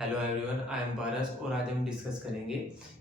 Hello everyone, I am पारस और आज हम डिस्कस करेंगे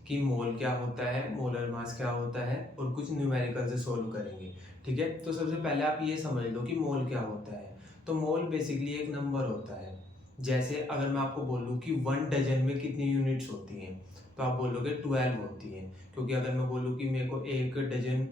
कि मोल क्या होता है, मोलर मास क्या होता है और कुछ न्यूमेरिकल से सॉल्व करेंगे। ठीक है, तो सबसे पहले आप ये समझ लो कि मोल क्या होता है। तो मोल बेसिकली एक नंबर होता है। जैसे अगर मैं आपको बोलूँ कि 1 डजन में कितनी यूनिट्स होती हैं, तो आप बोलोगे 12 होती हैं। क्योंकि अगर मैं बोलूँ कि मेरे को 1 डजन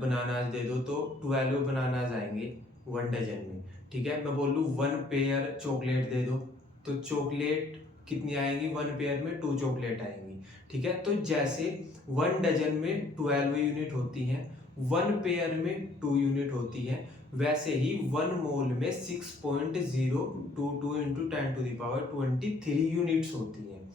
बनानास दे दो तो 12 बनानास आएंगे 1 डजन में। ठीक है, मैं बोलूँ 1 पेयर चॉकलेट दे दो तो चॉकलेट कितनी आएंगी, 1 पेयर में 2 चॉकलेट आएंगी। ठीक है, तो जैसे 1 डजन में 12 यूनिट होती हैं, 1 पेयर में 2 यूनिट होती है, वैसे ही 1 मोल में 6.022 इंटू 10⁻23 यूनिट्स होती हैं।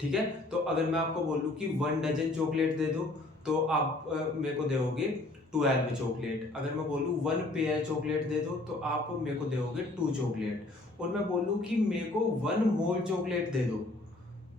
ठीक है, तो अगर मैं आपको बोलूँ कि 1 डजन चॉकलेट दे दो तो आप मेरे को दोगे 12 चॉकलेट। अगर मैं बोलूँ 1 पेयर चॉकलेट दे दो तो आप मेरे को दोगे 2 चॉकलेट। और मैं बोलूँ कि मेरे को 1 मोल चॉकलेट दे दो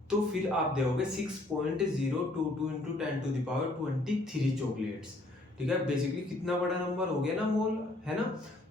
तो फिर आप दोगे 6.022 इंटू 10⁻23 चॉकलेट्स। ठीक है, बेसिकली कितना बड़ा नंबर हो गया ना मोल, है ना।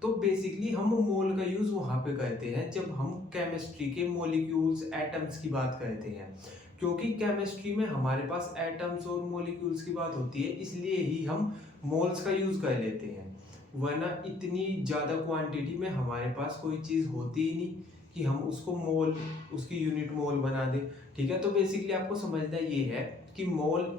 तो बेसिकली हम मोल का यूज वहां पे करते हैं जब हम केमिस्ट्री के मॉलिक्यूल्स एटम्स की बात करते हैं। क्योंकि केमिस्ट्री में हमारे पास एटम्स और मॉलिक्यूल्स की बात होती है, इसलिए ही हम मोल्स का यूज कर लेते हैं। वरना इतनी ज़्यादा क्वांटिटी में हमारे पास कोई चीज़ होती ही नहीं कि हम उसको मोल, उसकी यूनिट मोल बना दें। ठीक है, तो बेसिकली आपको समझना ये है कि मोल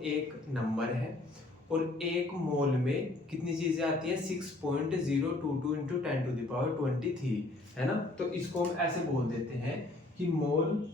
एक नंबर है और एक मोल में कितनी चीज़ें आती हैं, 6.022 इंटू 10⁻23, है ना। तो इसको हम ऐसे बोल देते हैं कि मोल,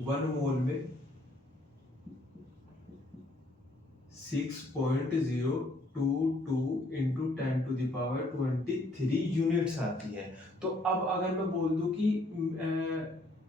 1 मोल में 6.022 इंटू 10⁻23 यूनिट्स आती है। तो अब अगर मैं बोल दूं कि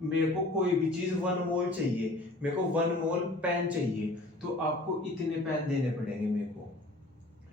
मेरे को कोई भी चीज 1 मोल चाहिए, मेरे को 1 मोल पेन चाहिए, तो आपको इतने पेन देने पड़ेंगे मेरे को।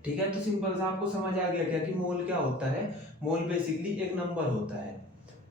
ठीक है, तो सिंपल सा आपको समझ आ गया क्या कि मोल क्या होता है। मोल बेसिकली एक नंबर होता है।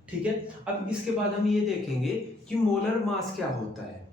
ठीक है, अब इसके बाद हम ये देखेंगे कि मोलर मास क्या होता है।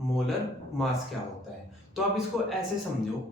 मोलर मास क्या होता है, तो आप इसको ऐसे समझो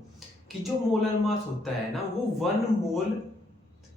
कि जो मोलर मास होता है ना, वो 1 मोल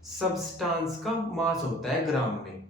सब्सटेंस का मास होता है ग्राम में।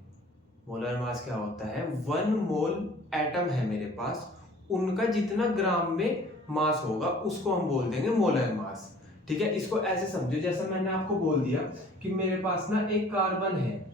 मोलर मास क्या होता है, 1 मोल एटम है मेरे पास, उनका जितना ग्राम में मास होगा उसको हम बोल देंगे मोलर मास। ठीक है, इसको ऐसे समझो जैसा मैंने आपको बोल दिया कि मेरे पास ना एक कार्बन है,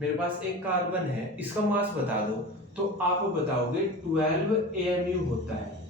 मेरे पास एक कार्बन है, इसका मास बता दो तो आप बताओगे 12 AMU होता है।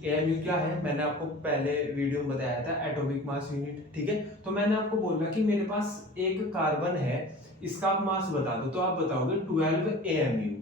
AMU क्या है, मैंने आपको पहले वीडियो में बताया था, एटॉमिक मास यूनिट। ठीक है, तो मैंने आपको बोला कि मेरे पास एक कार्बन है, इसका आप मास बता दो तो आप बताओगे 12 AMU।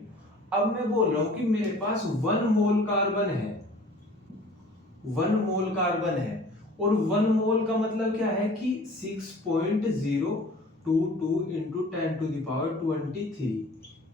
अब मैं बोल रहा हूं कि मेरे पास 1 मोल कार्बन है, 1 मोल कार्बन है, और 1 मोल का मतलब क्या है कि 6.022 इंटू 10⁻23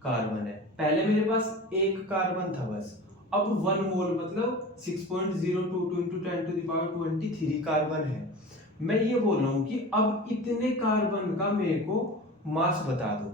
कार्बन है। पहले मेरे पास एक कार्बन था बस, अब 1 मोल मतलब 6.022 इंटू 10⁻23 कार्बन है। मैं ये बोल रहा हूं कि अब इतने कार्बन का मेरे को मास बता दो।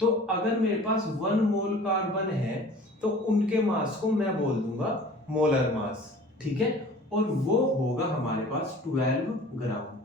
तो अगर मेरे पास 1 मोल कार्बन है तो उनके मास को मैं बोल दूंगा मोलर मास। ठीक है, और वो होगा हमारे पास 12 ग्राम।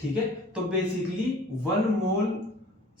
ठीक है, तो बेसिकली 1 मोल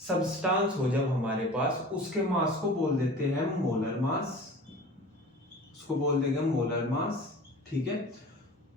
सब्सटेंस हो जब हमारे पास, उसके मास को बोल देते हैं मोलर मास, उसको बोल देंगे मोलर मास। ठीक है,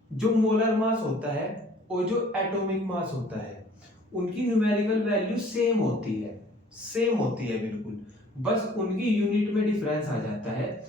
जो मोलर मास होता है और जो एटॉमिक मास होता है उनकी न्यूमेरिकल वैल्यू सेम होती है, सेम होती है बिल्कुल, बस उनकी यूनिट में डिफरेंस आ जाता है।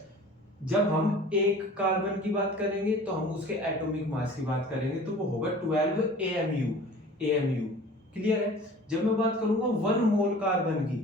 जब हम एक कार्बन की बात करेंगे तो हम उसके एटॉमिक मास की बात करेंगे तो वो होगा 12 AMU। AMU क्लियर है। जब मैं बात करूंगा 1 मोल कार्बन की,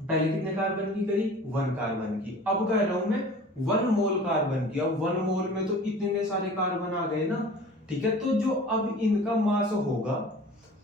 पहले कितने कार्बन की करी, 1 कार्बन की, अब कह रहा हूं मैं 1 मोल कार्बन की। अब 1 मोल में तो इतने सारे कार्बन आ गए ना। ठीक है, तो जो अब इनका मास होगा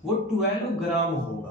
वो 12 ग्राम होगा।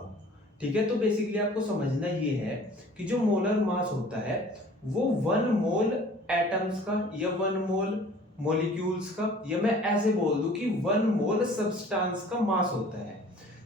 ठीक है, तो बेसिकली आपको समझना ये है कि जो मोलर मास होता है वो 1 मोल एटम्स का या 1 मोल मॉलिक्यूल्स का, या मैं ऐसे बोल दूं कि 1 मोल सब्सटेंस का मास होता है।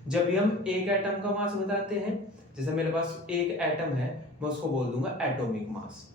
जब भी हम एक एटम का मास बताते हैं, जैसे मेरे पास एक एटम है, मैं उसको बोल दूंगा एटॉमिक मास।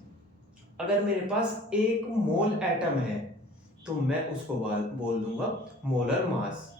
अगर मेरे पास 1 मोल एटम है तो मैं उसको बोल दूंगा मोलर मास।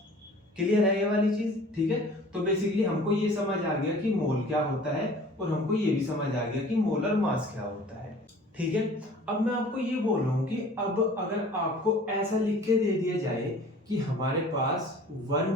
क्लियर है ये वाली चीज। ठीक है, तो बेसिकली हमको ये समझ आ गया कि मोल क्या होता है और हमको ये भी समझ आ गया कि मोलर मास क्या होता है। ठीक है, अब मैं आपको ये बोल रहा हूँ कि अब अगर आपको ऐसा लिख के दे दिया जाए कि हमारे पास 1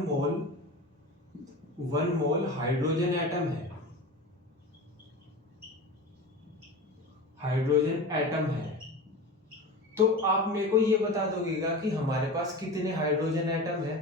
मोल हाइड्रोजन एटम है, तो आप मेरे को ये बता दोगेगा कि हमारे पास कितने हाइड्रोजन एटम है।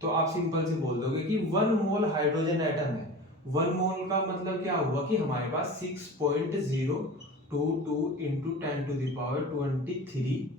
तो आप सिंपल से बोल दोगे कि 1 मोल हाइड्रोजन एटम है। 1 मोल का मतलब क्या हुआ कि हमारे पास 6.022 इंटू 10⁻23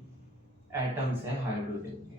एटम्स हैं हाइड्रोजन के।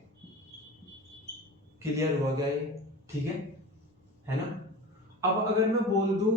क्लियर हुआ क्या ये? ठीक है ना। अब अगर मैं बोल दूं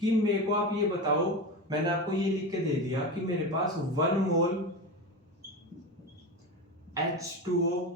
कि मेरे को आप ये बताओ, मैंने आपको ये लिख के दे दिया कि मेरे पास 1 मोल H2O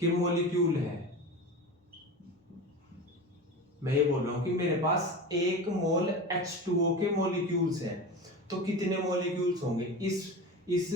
के मॉलिक्यूल है। मैं ये बोल रहा हूं कि मेरे पास 1 मोल H2O के मॉलिक्यूल्स हैं, तो कितने मॉलिक्यूल्स होंगे? इस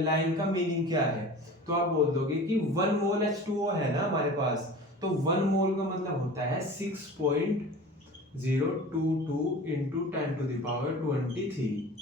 लाइन का मीनिंग क्या है? तो आप बोल दोगे कि 1 मोल H2O है ना हमारे पास, तो 1 मोल का मतलब होता है 6.022 इंटू 10⁻23।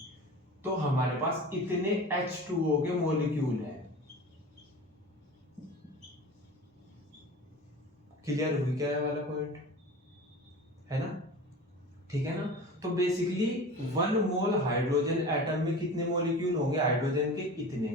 तो हमारे पास इतने H2O के मॉलिक्यूल हैं। क्लियर हुई क्या वाला पॉइंट? है ना, ठीक है ना। तो बेसिकली 1 मोल हाइड्रोजन एटम में कितने मॉलिक्यूल होंगे हाइड्रोजन के? इतने।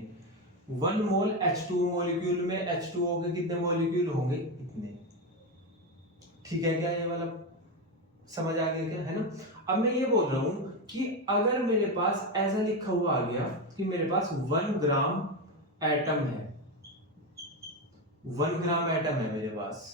1 मोल H2O मॉलिक्यूल में H2O के कितने मॉलिक्यूल होंगे? इतने। ठीक है क्या ये वाला समझ आ गया क्या? है ना। अब मैं ये बोल रहा हूं कि अगर मेरे पास ऐसा लिखा हुआ आ गया कि मेरे पास 1 ग्राम एटम है, 1 ग्राम एटम है मेरे पास,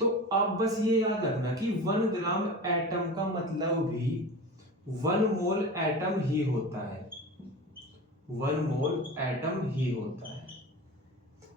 तो आप बस ये याद रखना कि 1 ग्राम एटम का मतलब भी 1 मोल एटम ही होता है। 1 मोल एटम ही होता है।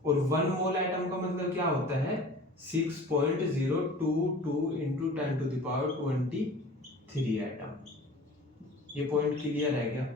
और 1 मोल एटम का मतलब क्या होता है? 6.022 इंटू 10⁻23 एटम। ये पॉइंट क्लियर है क्या?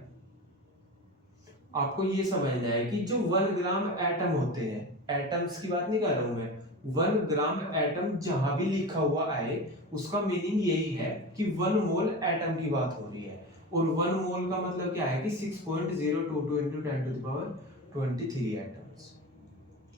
आपको ये समझना है कि जो 1 ग्राम एटम होते हैं, एटम्स की बात नहीं कर रहा हूं मैं, 1 ग्राम एटम जहां भी लिखा हुआ आए उसका मीनिंग यही है कि 1 मोल एटम की बात हो रही है। और 1 मोल का मतलब क्या है कि 6.022 इंटू 10⁻23 एटम्स।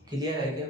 क्लियर है क्या?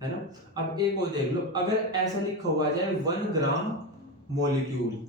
है ना। अब एक और देख लो, अगर ऐसा लिखा हुआ जाए 1 ग्राम मॉलिक्यूल,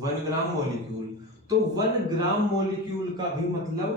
1 ग्राम मॉलिक्यूल, तो 1 ग्राम मॉलिक्यूल का भी मतलब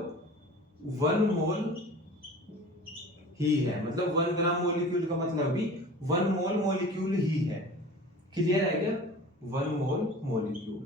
1 मोल ही है। मतलब 1 ग्राम मॉलिक्यूल का मतलब भी 1 मोल मॉलिक्यूल ही है। क्लियर है क्या? 1 मोल मॉलिक्यूल।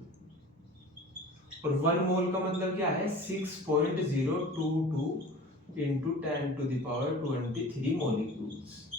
और 1 मोल का मतलब क्या है? 6.022 इंटू 10⁻23 मॉलिक्यूल्स।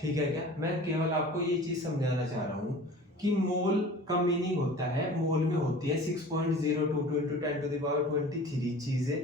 ठीक है क्या? मैं केवल आपको ये चीज समझाना चाह रहा हूं कि मोल का मीनिंग होता है, मोल में होती है 6.022 इंटू 10⁻23 चीजें,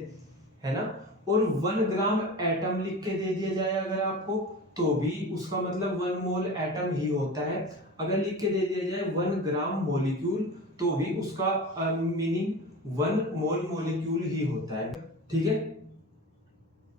है ना। और 1 ग्राम एटम लिख के दे दिया जाए अगर आपको, तो भी उसका मतलब 1 मोल एटम ही होता है। अगर लिख के दे दिया जाए 1 ग्राम मॉलिक्यूल, तो भी उसका मीनिंग 1 मोल मॉलिक्यूल ही होता है। ठीक है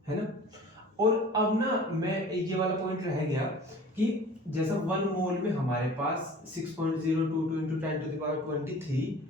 ना। और अब ना मैं ये वाला पॉइंट रह गया कि जैसा 1 मोल में हमारे पास 6.022 इंटू 10⁻23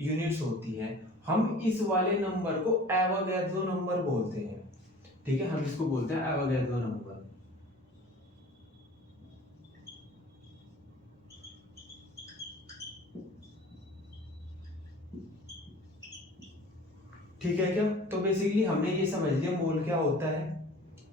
यूनिट्स होती हैं, हम इस वाले नंबर को एवोगैड्रो नंबर बोलते हैं। ठीक है, हम इसको बोलते हैं एवोगैड्रो नंबर। ठीक है क्या? तो बेसिकली हमने ये समझ लिया मोल क्या होता है।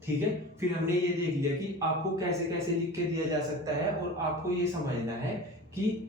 ठीक है, फिर हमने ये देख लिया कि आपको कैसे कैसे लिख के दिया जा सकता है, और आपको ये समझना है कि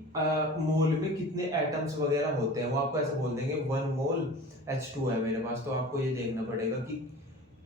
मोल में कितने एटम्स वगैरह होते हैं। वो आपको ऐसे बोल देंगे 1 मोल H2 है मेरे पास, तो आपको ये देखना पड़ेगा कि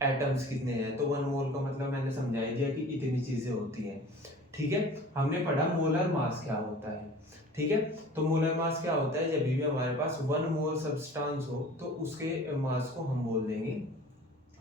एटम्स कितने हैं। तो 1 मोल का मतलब मैंने समझा ही दिया कि इतनी चीजें होती हैं। ठीक है, हमने पढ़ा मोलर मास क्या होता है। ठीक है, तो मोलर मास क्या होता है? जब भी हमारे पास 1 मोल सब्सटेंस हो तो उसके मास को हम बोल देंगे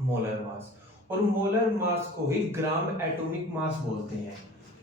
मोलर मास। और मोलर मास को ही ग्राम एटॉमिक मास बोलते हैं।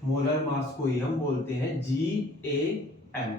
मोलर मास को ही हम बोलते हैं GAM।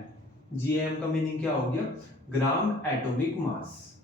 GAM का मीनिंग क्या हो गया? ग्राम एटॉमिक मास।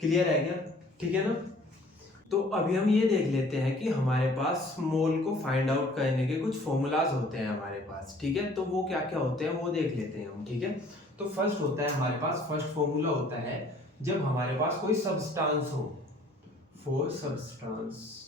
क्लियर है क्या? ठीक है ना। तो अभी हम ये देख लेते हैं कि हमारे पास मोल को फाइंड आउट करने के कुछ फॉर्मूलाज होते हैं हमारे पास, ठीक है। तो वो क्या क्या होते हैं वो देख लेते हैं हम, ठीक है। तो फर्स्ट होता है हमारे पास, फर्स्ट फॉर्मूला होता है जब हमारे पास कोई सब्सटेंस हो, फॉर सब्सटेंस,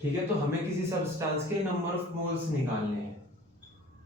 ठीक है। तो हमें किसी सब्सटेंस के नंबर ऑफ मोल्स निकालने हैं,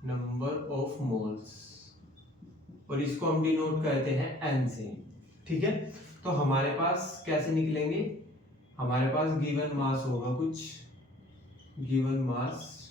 नंबर ऑफ मोल्स, और इसको हम डिनोट करते हैं n से, ठीक है। तो हमारे पास कैसे निकलेंगे, हमारे पास गिवन मास होगा कुछ, गिवन मास,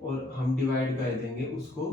और हम डिवाइड कर देंगे उसको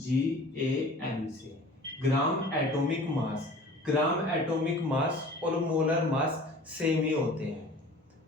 GAM से, ग्राम एटॉमिक मास। ग्राम एटॉमिक मास और मोलर मास सेम ही होते हैं,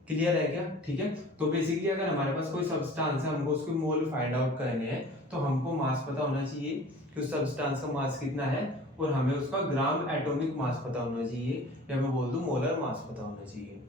क्लियर है क्या, ठीक है। तो बेसिकली अगर हमारे पास कोई सब्सटेंस है, हमको उसके मोल फाइंड आउट करने हैं, तो हमको मास पता होना चाहिए कि उस सब्सटेंस का मास कितना है, और हमें उसका ग्राम एटॉमिक मास पता होना चाहिए, या मैं बोल दूं मोलर मास पता होना चाहिए,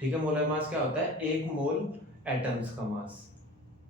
ठीक है। मोलर मास क्या होता है, एक मोल एटम्स का मास,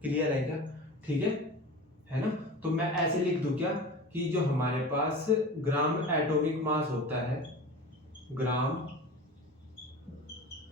क्लियर है क्या, ठीक है ना। तो मैं ऐसे लिख दूं क्या कि जो हमारे पास ग्राम एटॉमिक मास होता है, ग्राम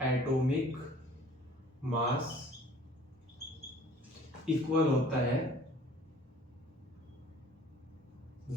एटॉमिक मास इक्वल होता है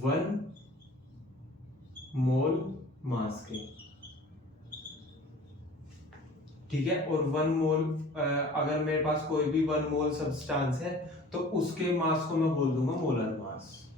1 मोल मास के, ठीक है। और 1 मोल, अगर मेरे पास कोई भी 1 मोल सब्सटेंस है तो उसके मास को मैं बोल दूंगा मोलर मास।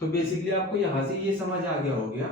तो बेसिकली आपको यहां से ये समझ आ गया हो गया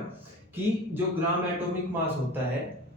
कि जो ग्राम एटॉमिक मास होता है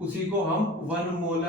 उसी को हम 1 मोल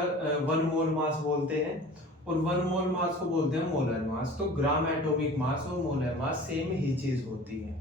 मास बोलते हैं, और 1 मोल मास को बोलते हैं मोलर मास। तो ग्राम एटॉमिक मास और मोलर मास सेम ही चीज होती है,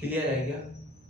क्लियर है क्या,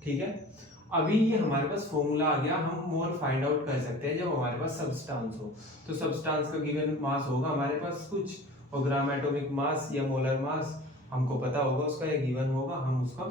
ठीक है। अभी ये हमारे पास फॉर्मूला आ गया, हम मोल फाइंड आउट कर सकते हैं जब हमारे पास सब्सटेंस हो। तो सब्सटेंस का गिवन मास होगा हमारे पास कुछ, और ग्राम एटॉमिक मास या मोलर मास हमको पता होगा उसका, या गिवन होगा, हम उसका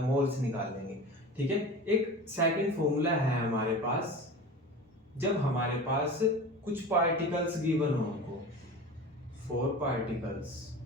मोल्स निकाल लेंगे, ठीक है। एक सेकंड फॉर्मूला है हमारे पास, जब हमारे पास कुछ पार्टिकल्स गिवन हो हमको, फॉर पार्टिकल्स,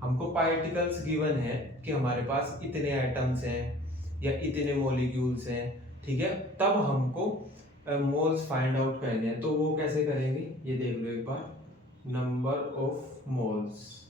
हमको पार्टिकल्स गिवन है कि हमारे पास इतने एटम्स हैं या इतने मॉलिक्यूल्स हैं, ठीक है। तब हमको मोल्स फाइंड आउट करने हैं, तो वो कैसे करेंगे ये देख लो एक बार, नंबर ऑफ मोल्स,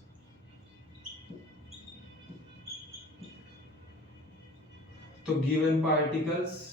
तो given particles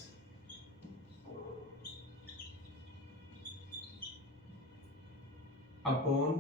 upon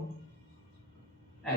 Na,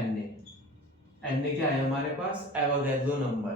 Na क्या है हमारे पास, Avogadro number,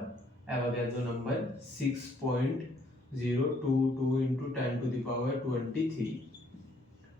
Avogadro number 6.022 into 10⁻23,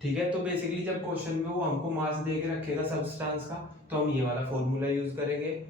ठीक है। तो बेसिकली जब क्वेश्चन में वो हमको मास दे के रखेगा सब्सटेंस का, तो हम ये वाला फॉर्मूला यूज करेंगे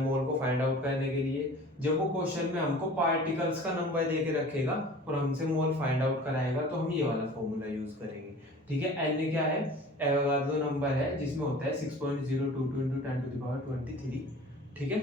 मोल को फाइंड आउट करने के लिए। जब वो क्वेश्चन में हमको पार्टिकल्स का नंबर दे के रखेगा और हमसे मोल फाइंड आउट कराएगा, तो हम ये वाला फॉर्मूला यूज करेंगे, ठीक है। Na क्या है, एवोगाड्रो नंबर है जिसमें होता है 6.022 इंटू 10⁻23, ठीक है,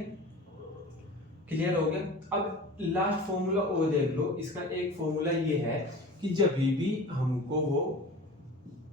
क्लियर हो गया। अब लास्ट फॉर्मूला और देख लो, इसका एक फॉर्मूला ये है कि जब भी हमको वो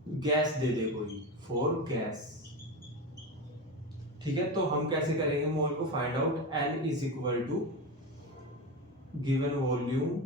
गैस दे दे कोई, फॉर गैस, ठीक है, तो हम कैसे करेंगे मोल को find out, N is equal to given volume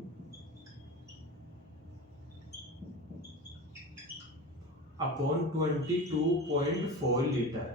upon 22.4 litre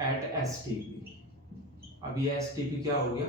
at STP। अब ये STP क्या हो गया,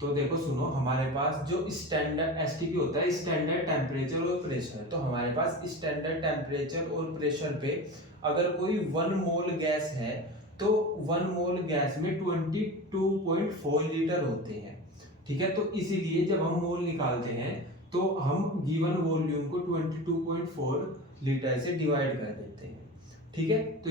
तो देखो सुनो, हमारे पास जो स्टैंडर्ड STP होता है स्टैंडर्ड टेम्परेचर और प्रेशर, तो हमारे पास स्टैंडर्ड टेम्परेचर और प्रेशर पे अगर कोई 1 मोल गैस है तो 1 मोल गैस में 22.4 लीटर होते हैं, ठीक है। तो इसीलिए जब हम मोल निकालते हैं तो हम गिवन वॉल्यूम को 22.4 लीटर से डिवाइड कर देते हैं, ठीक है। तो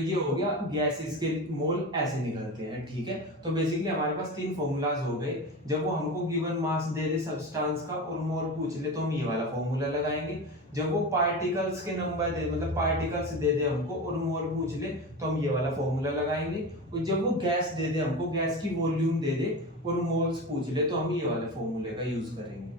ये हो गया गैसेस के मोल ऐसे निकलते हैं, ठीक है। तो बेसिकली हमारे पास 3 फॉर्मूलाज हो गए, जब वो हमको गिवन मास दे दे सब्सटेंस का और मोल पूछ ले तो हम ये वाला फॉर्मूला लगाएंगे, जब वो पार्टिकल्स के नंबर दे, मतलब पार्टिकल्स दे दे हमको और मोल पूछ ले तो हम ये वाला फॉर्मूला लगाएंगे, और जब वो गैस दे दे हमको, गैस की वॉल्यूम दे दे और मोल्स पूछ ले तो हम ये वाले फॉर्मूले का यूज करेंगे,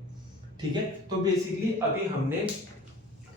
ठीक है। तो बेसिकली अभी हमने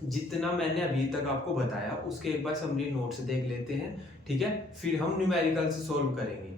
जितना मैंने अभी तक आपको बताया उसके एक बार समरी नोट्स देख लेते हैं, ठीक है, फिर हम न्यूमेरिकल से सोल्व करेंगे,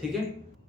ठीक है।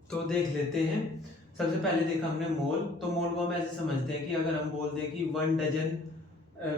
तो देख लेते हैं। सबसे पहले देखा हमने मोल, तो मोल को हम ऐसे समझते हैं कि अगर हम बोल दें कि 1 डजन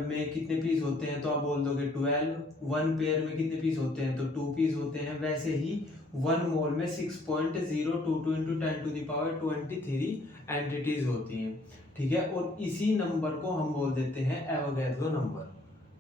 में कितने पीस होते हैं तो आप बोल दोगे 12, 1 पेयर में कितने पीस होते हैं तो 2 पीस होते हैं। वैसे ही 1 मोल में 6.022 इंटू 10⁻23 एंटिटीज होती हैं, ठीक है। और इसी नंबर को हम बोल देते हैं एवोगैड्रो नंबर।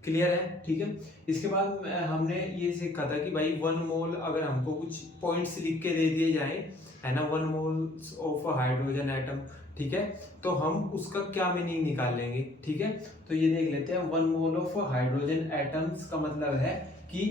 क्लियर है, ठीक है। इसके बाद हमने ये सीखा था कि भाई 1 मोल अगर हमको कुछ पॉइंट्स लिख के दे दिए जाए, है ना, 1 मोल्स ऑफ हाइड्रोजन एटम, ठीक है, तो हम उसका क्या मीनिंग निकाल लेंगे, ठीक है। तो ये देख लेते हैं। 1 मोल ऑफ हाइड्रोजन एटम्स का मतलब है कि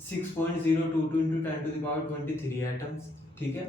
6.022 इंटू 10⁻23 एटम्स, ठीक है।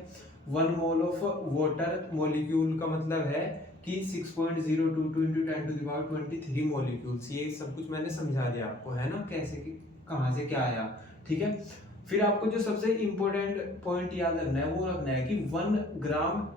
1 मोल ऑफ वाटर मॉलिक्यूल का मतलब है कि 6.022 इंटू 10⁻23 मॉलिक्यूल्स। ये सब कुछ मैंने समझा दिया आपको, है ना, कैसे कि कहाँ से क्या आया, ठीक है। फिर आपको जो सबसे इंपॉर्टेंट पॉइंट याद रखना है वो रखना है कि 1 ग्राम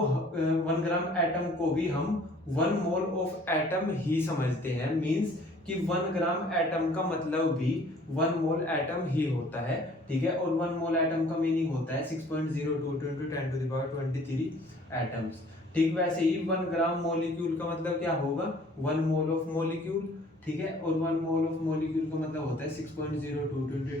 एटम को भी हम 1 मोल ऑफ एटम ही समझते हैं। मींस कि 1 ग्राम एटम का मतलब भी 1 मोल एटम ही होता है, ठीक है। और 1 मोल एटम का मीनिंग होता है 6.022 इंटू 10⁻23 एटम्स, ठीक। वैसे ही 1 ग्राम मॉलिक्यूल का मतलब क्या होगा, 1 मोल ऑफ मॉलिक्यूल, ठीक है। और 1 मोल ऑफ मॉलिक्यूल का मतलब होता है 6.022 इंटू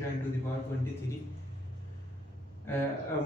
10⁻23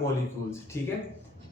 मॉलिक्यूल्स, ठीक है।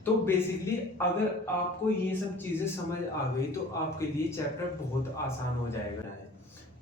तो बेसिकली अगर आपको ये सब चीजें समझ आ गई तो आपके लिए चैप्टर बहुत आसान हो जाएगा,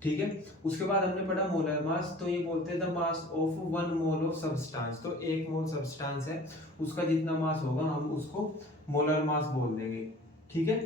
ठीक है। उसके बाद हमने पढ़ा मोलर मास। तो ये बोलते हैं the mass of 1 mole of substance. तो 1 मोल सब्सटेंस है, उसका जितना मास होगा हम उसको मोलर मास बोल देंगे, ठीक है।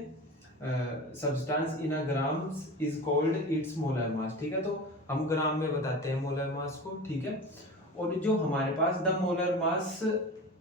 Substance in a grams is called its molar mass, ठीक है। तो हम ग्राम में बताते हैं मोलर मास को, ठीक है। और जो हमारे पास the molar mass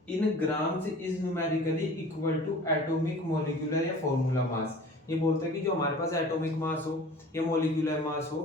in grams is numerically equal to atomic molecular या फॉर्मूला मास। ये बोलते हैं कि जो हमारे पास एटॉमिक मास हो या मॉलिक्यूलर मास हो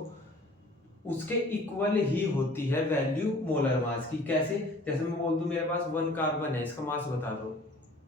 उसके इक्वल ही होती है वैल्यू मोलर मास की। कैसे, जैसे मैं बोल दूं मेरे पास 1 कार्बन है, इसका मास बता दो,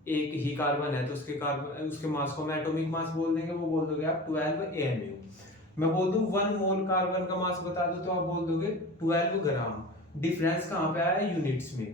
एक ही कार्बन है तो उसके मास को हम एटॉमिक मास बोल देंगे, वो बोल दोगे आप 12 AMU। मैं बोल दूं 1 मोल कार्बन का मास बता दो तो आप बोल दोगे 12 ग्राम। डिफरेंस कहाँ पे आया, यूनिट्स में।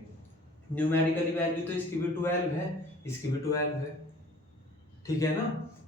न्यूमेरिकली वैल्यू तो इसकी भी 12 है, इसकी भी 12 है, ठीक है ना।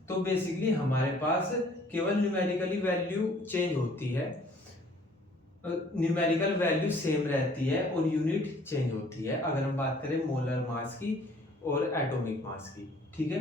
तो बेसिकली हमारे पास केवल न्यूमेरिकली वैल्यू चेंज होती है, न्यूमेरिकल वैल्यू सेम रहती है और यूनिट चेंज होती है अगर हम बात करें मोलर मास की और एटॉमिक मास की, ठीक है।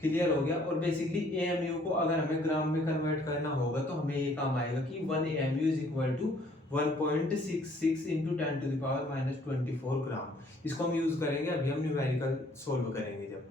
क्लियर हो गया। और बेसिकली AMU को अगर हमें ग्राम में कन्वर्ट करना होगा तो हमें ये काम आएगा कि 1 AMU is equal to 1.66 into 10⁻24 gram. इसको हम यूज करेंगे, अभी हम न्यूमेरिकल सोल्व करेंगे जब,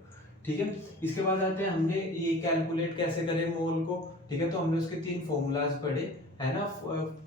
ठीक है। इसके बाद आते हैं हमने ये कैलकुलेट कैसे करें मोल को, ठीक है। तो हमने उसके 3 फॉर्मूलाज पढ़े, है ना।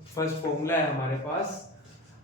फर्स्ट फॉर्मूला है हमारे पास,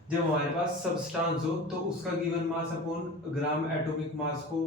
जब हमारे पास सब्सटेंस हो तो उसका given mass upon gram atomic मास को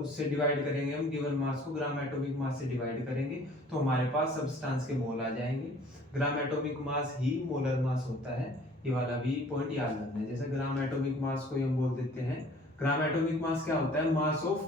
उससे डिवाइड करेंगे, हम गिवन मास को ग्राम एटॉमिक मास से डिवाइड करेंगे तो हमारे पास सब्सटेंस के मोल आ जाएंगे। ग्राम एटॉमिक मास ही मोलर मास होता है, ये वाला भी पॉइंट याद रखना है। जैसे ग्राम एटॉमिक मास को हम बोल देते हैं, ग्राम एटॉमिक मास क्या होता है, मास ऑफ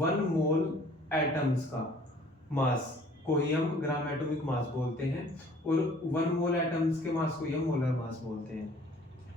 1 मोल एटम्स का मास को ही हम ग्राम एटॉमिक मास बोलते हैं और 1 मोल एटम्स के मास को ही हम मोलर मास बोलते हैं,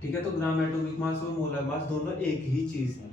ठीक है। तो ग्राम एटॉमिक मास और मोलर मास दोनों एक ही चीज है,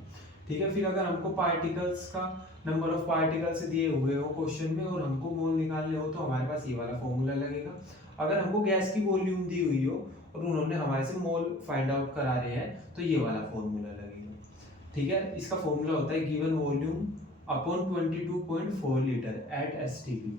ठीक है। फिर अगर हमको पार्टिकल्स का नंबर ऑफ पार्टिकल्स दिए हुए हो क्वेश्चन में और हमको मोल निकालने हो तो हमारे पास ये वाला फॉर्मूला लगेगा। अगर हमको गैस की वॉल्यूम दी हुई हो और उन्होंने हमारे से मोल फाइंड आउट करा रहे हैं तो ये वाला फॉर्मूला लगेगा, ठीक है। इसका फॉर्मूला होता है given volume upon 22.4 litre at STP,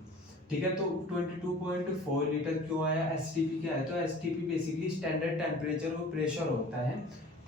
ठीक है। तो 22.4 लीटर क्यों आया, STP क्या है, तो STP बेसिकली स्टैंडर्ड टेम्परेचर और प्रेशर होता है,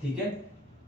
ठीक है।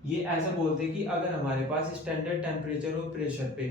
ये ऐसा बोलते हैं कि अगर हमारे पास स्टैंडर्ड टेम्परेचर और प्रेशर पे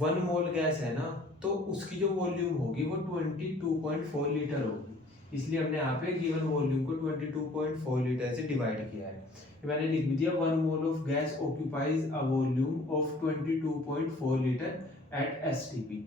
1 मोल गैस है ना तो उसकी जो वॉल्यूम होगी वो 22.4 लीटर होगी, इसलिए हमने यहाँ पे गिवन वॉल्यूम को 22.4 लीटर से डिवाइड किया है। मैंने लिख भी दिया 1 mole of gas occupies a volume of 22.4 litre at STP।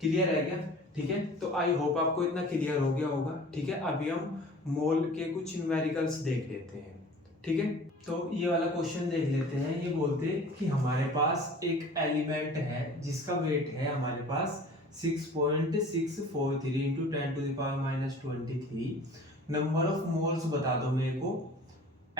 Clear है क्या, ठीक है। तो आई होप आपको इतना क्लियर हो गया होगा, ठीक है। अभी हम मोल के कुछ न्यूमेरिकल्स देख लेते हैं, ठीक है। तो ये वाला क्वेश्चन देख लेते हैं। ये बोलते हैं कि हमारे पास एक एलिमेंट है जिसका वेट है हमारे पास 6.643 इंटू 10⁻⁻23। नंबर ऑफ मोल्स बता दो मेरे को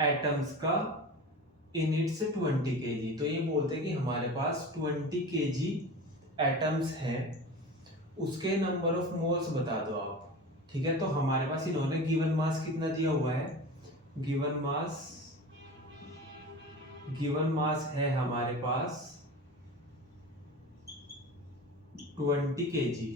एटम्स का इन इट्स 20 kg। तो ये बोलते हैं कि हमारे पास 20 kg एटम्स हैं, उसके नंबर ऑफ मोल्स बता दो आप। ठीक है, तो हमारे पास इन्होंने गिवन मास कितना दिया हुआ है, गिवन मास है हमारे पास 20 kg,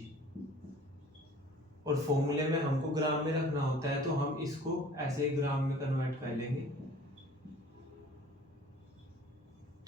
और फॉर्मूले में हमको ग्राम में रखना होता है, तो हम इसको ऐसे ग्राम में कन्वर्ट कर लेंगे।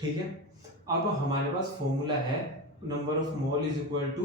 ठीक है, अब हमारे पास फॉर्मूला है number of mole is equal to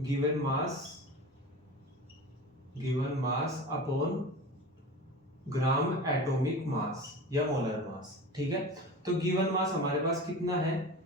given mass upon gram atomic mass या मोलर मास। ठीक है, तो गिवन मास हमारे पास कितना है,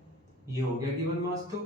ये हो गया गिवन मास, तो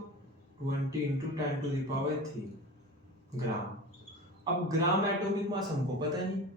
20 इंटू 10⁻³ ग्राम। अब ग्राम एटॉमिक मास हमको पता नहीं,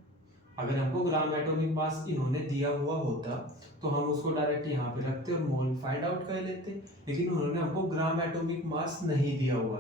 अगर हमको ग्राम एटॉमिक मास इन्होंने दिया हुआ होता तो हम उसको डायरेक्ट यहाँ पे रखते और मोल फाइंड आउट कर लेते, लेकिन उन्होंने हमको ग्राम एटॉमिक मास नहीं दिया हुआ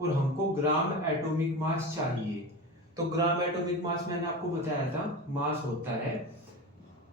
और हमको ग्राम एटॉमिक मास चाहिए। तो ग्राम एटॉमिक मास मैंने आपको बताया था, मास होता है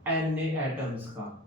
Na एटम्स का,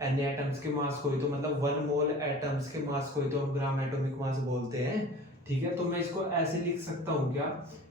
Na एटम्स के मास को ही तो मतलब 1 मोल एटम्स के मास को ही तो हम ग्राम एटॉमिक मास बोलते हैं। ठीक है, तो मैं इसको ऐसे लिख सकता हूं क्या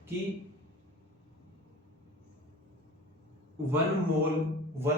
कि 1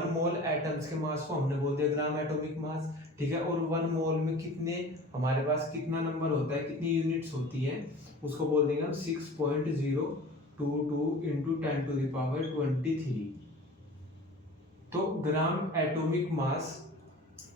मोल एटम्स के मास को हमने बोल दिया ग्राम एटॉमिक मास। ठीक है, और 1 मोल में कितने हमारे पास कितना नंबर होता है, कितनी यूनिट्स होती हैं, उसको बोल देंगे हम 6.022 इंटू 10⁻23। तो ग्राम एटॉमिक मास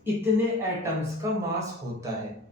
इतने एटम्स का मास होता है,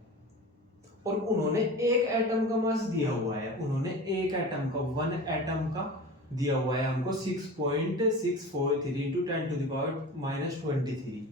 और उन्होंने एक एटम का मास दिया हुआ है, उन्होंने एक एटम का 1 एटम का दिया हुआ है हमको 6.643 इंटू 10⁻⁻23।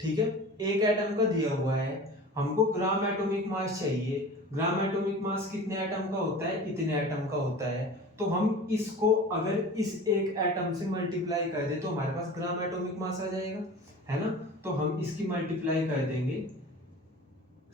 ठीक है, एक एटम का दिया हुआ है, हमको ग्राम एटॉमिक मास चाहिए। ग्राम एटॉमिक मास कितने एटम का होता है, इतने एटम का होता है। तो हम इसको अगर इस एक एटम से मल्टीप्लाई कर दे तो हमारे पास ग्राम एटॉमिक मास आ जाएगा, है ना। तो हम इसकी मल्टीप्लाई कर देंगे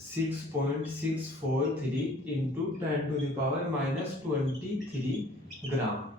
6.643 इंटू 10⁻⁻23 ग्राम।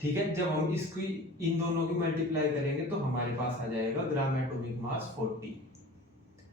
ठीक है, जब हम इसकी इन दोनों की मल्टीप्लाई करेंगे तो हमारे पास आ जाएगा ग्राम एटॉमिक मास 40।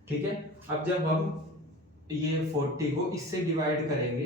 ठीक है, अब जब हम ये 40 को इससे डिवाइड करेंगे,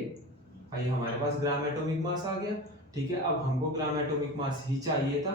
भाई हमारे पास ग्राम एटॉमिक मास आ गया। ठीक है, अब हमको ग्राम एटॉमिक मास ही चाहिए था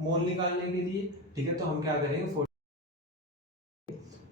मोल निकालने के लिए। ठीक है, तो हम क्या करेंगे 40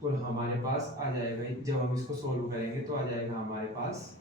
और हमारे पास आ जाएगा, जब हम इसको सोल्व करेंगे तो आ जाएगा हमारे पास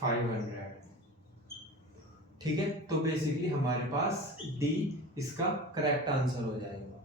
500। ठीक है, तो बेसिकली हमारे पास डी इसका करेक्ट आंसर हो जाएगा।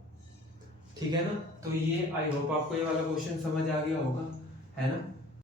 ठीक है ना, तो ये आई होप आपको ये वाला क्वेश्चन समझ आ गया होगा।